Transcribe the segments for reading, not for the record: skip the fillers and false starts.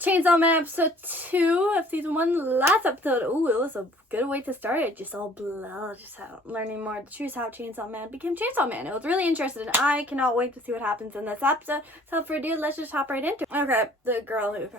Chainsaw Man episode 2 of season 1, last episode. Ooh, it was a good way to start it. Just all blah, just how, learning more of the truth how Chainsaw Man became Chainsaw Man. It was really interesting. I cannot wait to see what happens in this episode. So without further ado, let's just hop right into it. Okay, the girl who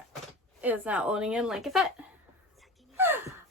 is now owning him like a fit.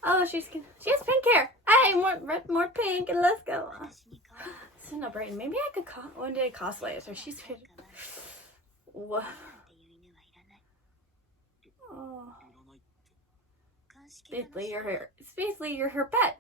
Oh, she has pink hair. Hey, more pink, and let's go. This is not Brayden. Maybe I could one day cosplay as her. She's pretty. What? Oh. Basically, you're her pet.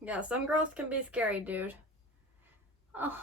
Yeah, some girls can be scary, dude. Oh.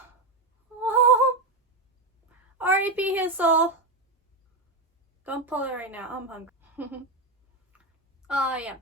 R.I.P. his soul. Don't pull it right now. I'm hungry. Oh, yeah.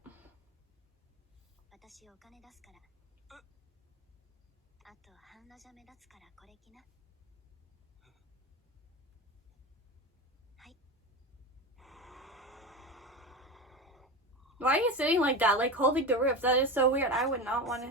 Why are you sitting like that? Like holding the roof? That is so weird. I would not want to.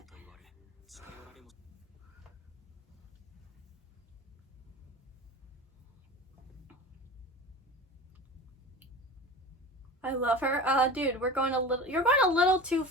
I love her. Dude, you're going a little too.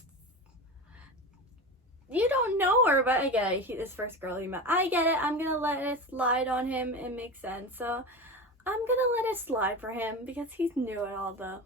You don't know her, but I get it. This first girl he met. I get it. I'm gonna let it slide on him. It makes sense. So, I'm gonna let it slide for him because he's new at all the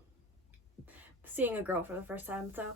seeing a girl for the first time. So,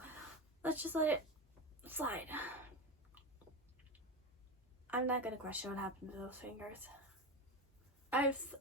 let's just let it slide. I'm not gonna question what happened to those fingers.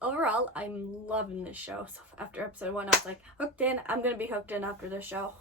Overall, I'm loving this show. So after episode 1, I was like, hooked in. I'm gonna be hooked in after this show.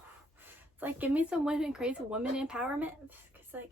It's like, give me some crazy women empowerment. Cause like,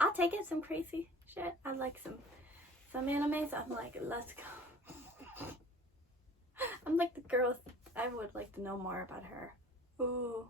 I'll take it, some crazy shit. I like some animes. I'm like, let's go. I'm like the girl. I would like to know more about her. Ooh.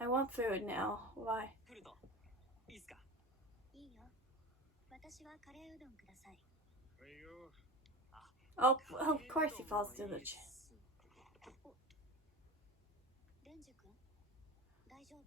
I want food now. Why? Oh, of course he falls to the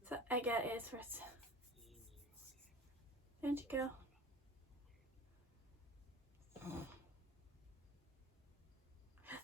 So I get it first. Denji go.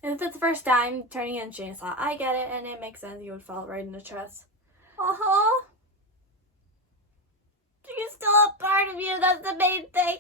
If it's the first time turning in chainsaw, I get it, and it makes sense. You would fall right in the chest. She's still a part of you. That's the main thing.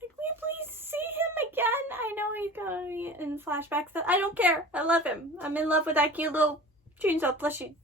Can we please see him again? I know he's gonna be in flashbacks, but I don't care. I love him. I'm in love with that cute little chainsaw plushie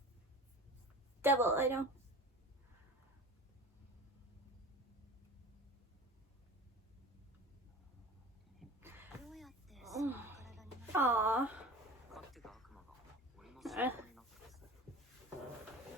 devil. I don't. Aww.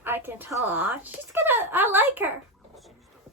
I can tell. She's gonna. I like her.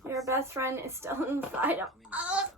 Your best friend is still inside. Oh,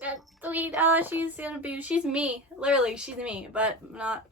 that's sweet. Oh, she's gonna be. She's me. Literally, she's me, but not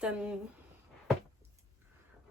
the.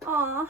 Aw.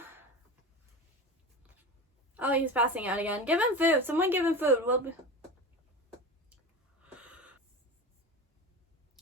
Oh, he's passing out again. Give him food. Someone give him food.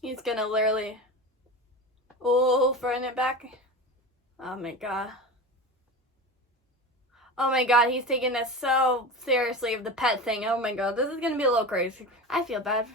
He's gonna literally. Oh, throwing it back. Oh my god. Oh my god, he's taking this so seriously of the pet thing. Oh my god, this is gonna be a little crazy. I feel bad.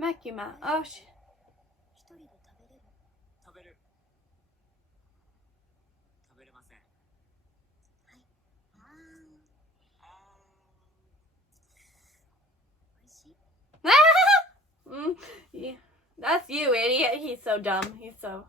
Makima. Oh shit. Yeah. That's you, idiot. He's so dumb. He's so.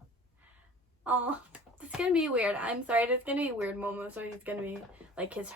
Oh, it's gonna be weird. I'm sorry. There's gonna be a weird moment, so he's gonna be like his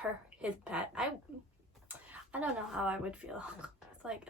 pet. I don't know how I would feel. It's like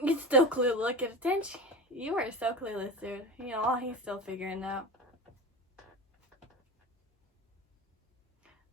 he's still clueless. Look at Denji. You are so clueless, dude. You know, he's still figuring it out.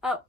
Oh.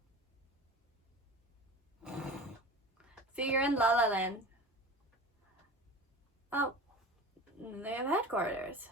See, you're in La La Land. Oh. They have headquarters.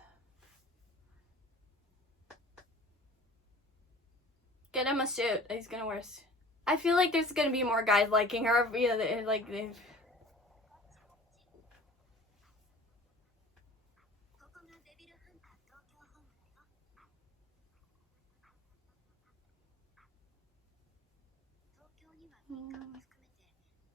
Get him a suit. He's gonna wear a suit. I feel like there's gonna be more guys liking her. You know, like they.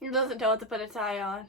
He doesn't know what to put a tie on.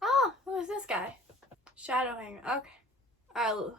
Oh, who is this guy? Shadow Hanger. Okay. Alright.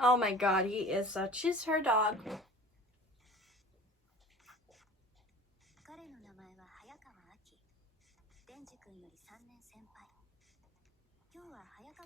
Oh my god, he is such. She's her dog.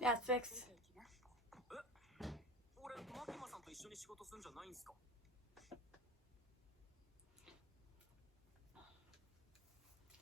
Yeah, it's fixed.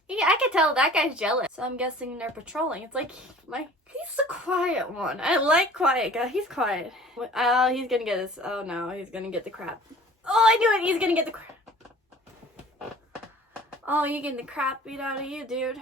Yeah, I can tell that guy's jealous. So I'm guessing they're patrolling. It's like, he's the quiet one. I like quiet guy. He's quiet. Oh, he's gonna get this. Oh no, he's gonna get the crap. Oh, I knew it. He's gonna get the crap. Oh, you're getting the crap beat out of you, dude.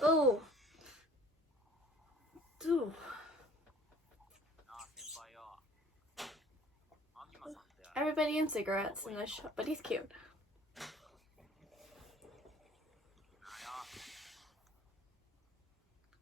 Oh. Ooh. Everybody in cigarettes in this shop, but he's cute.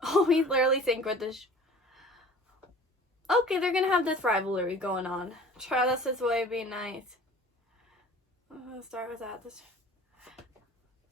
Oh, he's literally synced with this. Okay, they're gonna have this rivalry going on. Travis's way of being nice. Let's start with that.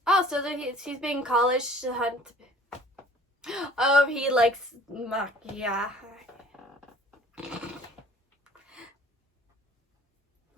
Oh, so he's being college to hunt. Oh, he likes yeah.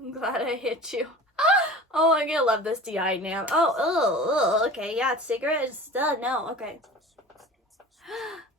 I'm glad I hit you. Oh, I'm gonna love this DI now. Oh, okay, yeah, cigarettes. No, okay.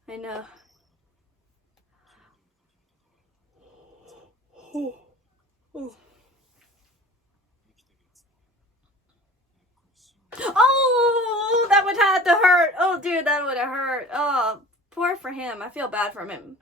I know. Oh, that would have to hurt. Oh, dude, that would have hurt. Oh, poor for him. I feel bad for him.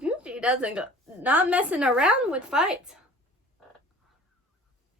He doesn't go. Not messing around with fights.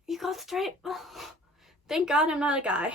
You go straight. Oh, thank God I'm not a guy.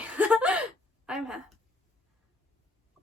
I'm a.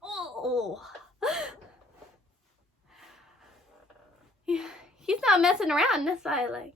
Oh. He's not messing around. That's why I like.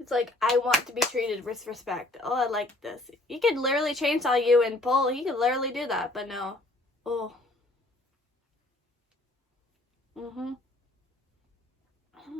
It's like, I want to be treated with respect. Oh, I like this. He could literally chainsaw you and pull. He could literally do that, but no. Oh.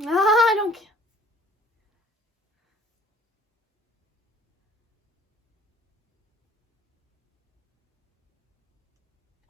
I don't care.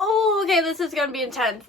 Oh, okay, this is gonna be intense.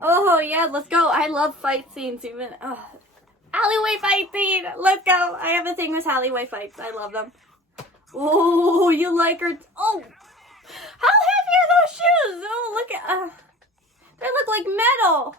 Oh, yeah, let's go. I love fight scenes, even. Oh. Alleyway fight scene! Let's go! I have a thing with alleyway fights. I love them. Oh, you like her. Oh! How heavy are those shoes? Oh, look at. They look like metal.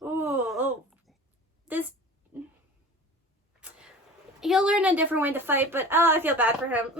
Oh. This. He'll learn a different way to fight, but oh, I feel bad for him.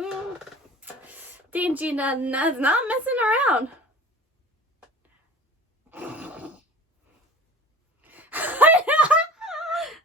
Denji not messing around.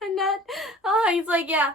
And that, oh, he's like, yeah.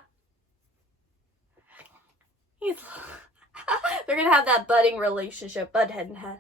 They're gonna have that budding relationship, bud head and head.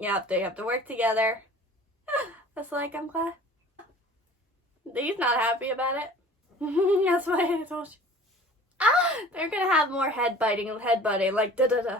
Yeah, they have to work together. That's like, I'm glad. He's not happy about it. That's why I told you. They're gonna have more headbutting, like da-da-da.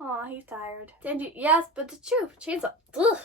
Aw, he's tired. Denji, yes, but it's true. Chainsaw. Ugh.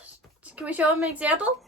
Can we show him an example?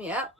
Yep.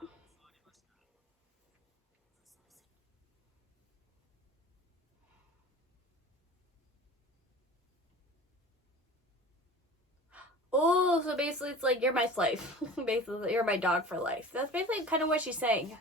Oh, so basically it's like, you're my slave. Basically, you're my dog for life. That's basically kind of what she's saying.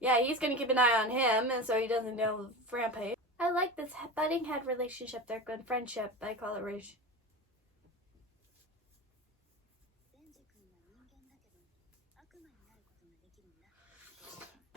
Yeah, he's gonna keep an eye on him, and so he doesn't know Rampage. I like this budding head relationship. They're good friendship. I call it Rage.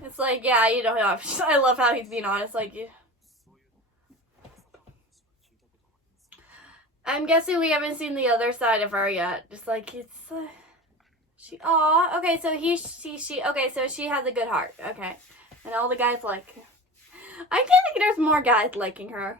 It's like, yeah, you know, I love how he's being honest. Like, I'm guessing we haven't seen the other side of her yet. Just like, Okay, so okay, so she has a good heart. Okay. And all the guys like her. I can't think there's more guys liking her.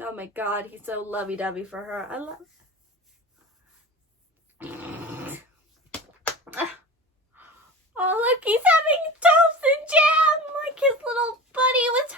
Oh my god, he's so lovey-dovey for her. I love. Oh, look, he's having toast and jam like his little buddy was.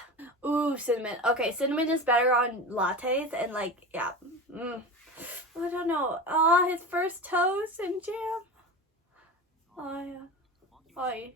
Ooh, cinnamon. Okay, cinnamon is better on lattes and like, yeah. I don't know. Oh, his first toast and jam. Oh, yeah. Oh, yeah.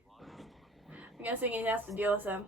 I'm guessing he has to deal with him.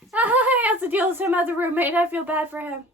He has to deal with him as a roommate. I feel bad for him.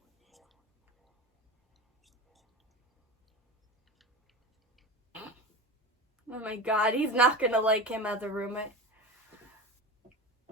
Oh my god, he's not gonna like him as a roommate.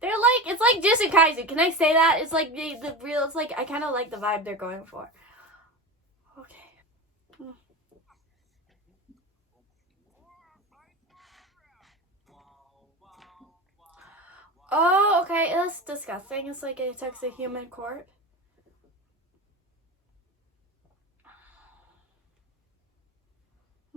They're like, it's like Jujutsu Kaisen. Can I say that? It's like the real, it's like, I kind of like the vibe they're going for. Okay. Oh, okay, that's disgusting. It's like it attacks a human court.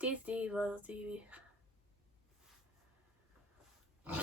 These divas,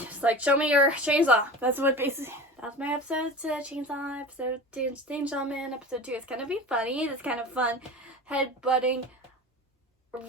just like, show me your chainsaw. That's what basically, that's my episode. Chainsaw episode, Chainsaw Man episode 2. It's gonna be funny. It's kind of fun. Headbutting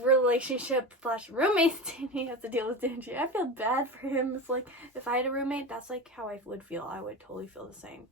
relationship / roommate. He has to deal with Denji. I feel bad for him. It's like, if I had a roommate, that's like how I would feel. I would totally feel the same.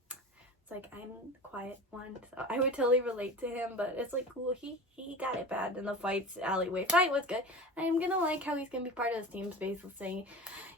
It's like, I'm the quiet one, so I would totally relate to him, but it's like, cool, he got it bad, and the alleyway fight was good. I'm gonna like how he's gonna be part of this team's basically saying,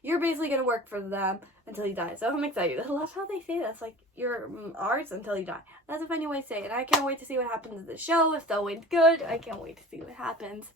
you're basically gonna work for them until you die, so I'm excited. I love how they say that. It's like, you're ours until you die. That's a funny way to say it. I can't wait to see what happens in the show. If the wind's good, I can't wait to see what happens.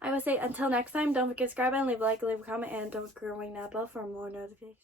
I would say, until next time, don't forget to subscribe and leave a like, leave a comment, and don't forget to ring that bell for more notifications.